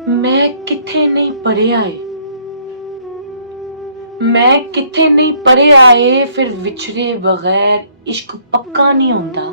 मैं किथे नहीं पढ़िया ए, मैं किथे नहीं पढ़िया ए, फिर विछड़े बगैर इश्क पक्का नहीं होंदा।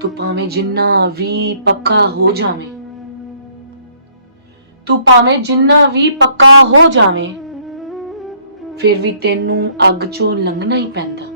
तू भावें जिन्ना भी पक्का हो जावे, तू भावें जिन्ना भी पक्का हो जावे, फिर भी तेनू अग चों लंघना ही पैंदा।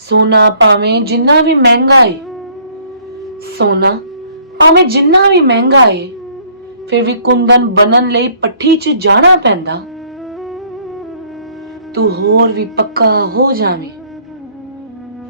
सोना भावें जिन्ना भी महंगा है, सोना भावें जिन्ना भी महंगा है, फिर भी कुंदन बनन लई पट्ठी च जाना पैंदा। तू होर भी पक्का हो जावे,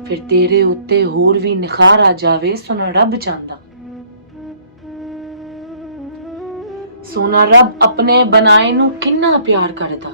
फिर तेरे उत्ते होर भी निखार आ जावे, सोना रब चांदा। सोना रब अपने बनाए नू किन्ना प्यार करदा,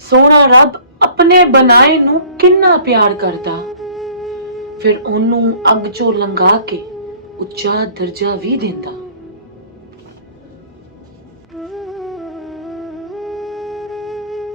सोना रब अपने बनाए नू किन्ना प्यार करदा, फिर ओनू अग चों लंघा के उच्चा दर्जा भी देंदा।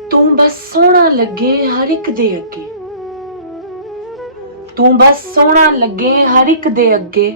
तू बस सोहना लगे हर एक दे अगे, तू बस सोहना लगे हर एक दे अगे,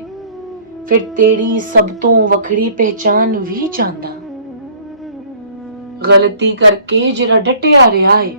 फिर तेरी सब तो वखरी पहचान भी चांदा। गलती करके जरा डटिया रहा है,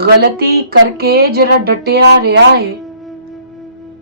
गलती करके जरा डटिया रहा है,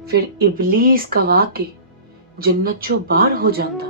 फिर इबलीस कवा के जन्नत चों बाहर हो जांदा।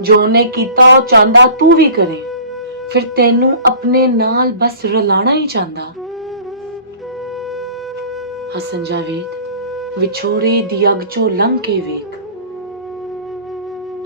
जो उन्हें कीता ओ चांदा तू भी करे, फिर तेनू अपने नाल बस रलाना ही चांदा। हसन जावेद विछोड़े दी अग चों लंघ के वेख,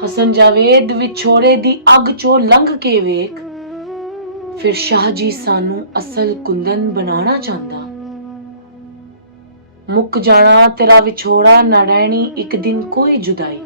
हसन जावेद विछोड़े दी अग चों लंघ के वेख, फिर शाह जी सानू असल कुंदन बनाना चांदा। मुक जाना तेरा विछोड़ा, ना रहनी एक दिन कोई जुदाई।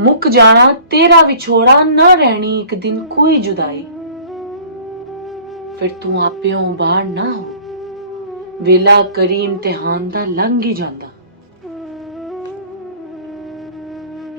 मुक जाना तेरा विछोड़ा, ना रहनी एक दिन कोई जुदाई। फिर तू आपियों बाहर ना हो, वेला करी इम्तिहान दा लंघ ही जांदा।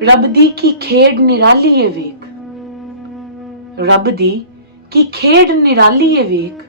रब दी की खेड निराली है वेख, रब दी की खेड निराली है वेख,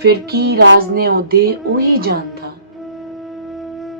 फिर की राज ने ओदे ओही जानदा।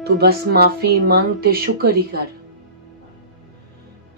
तू बस माफी मंग ते शुक्र ही कर,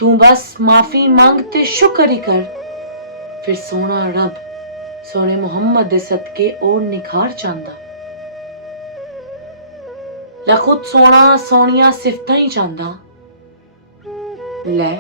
तू बस माफी मंग ते शुक्र ही कर, फिर सोना रब सोने मुहम्मद दे सदके और निखार चांदा। लै खुद सोना सोनिया सिफतां ही चांदा, लै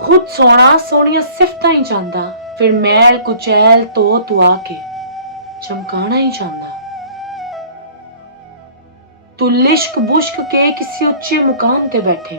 खुद सोना सोनिया सिफतां ही चांदा, फिर मैल कुचैल तो तुआ के चमकाना ही चांदा। तू लिश्क बुश्क के किसी उच्चे मुकाम ते बैठे,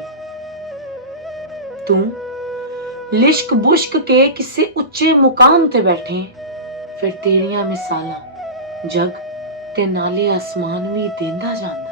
तू लिश्क बुश्क के किसी उच्चे मुकाम ते बैठे, फिर तेरियां मिसालां जग ते नाले आसमान भी देंदा जांदा।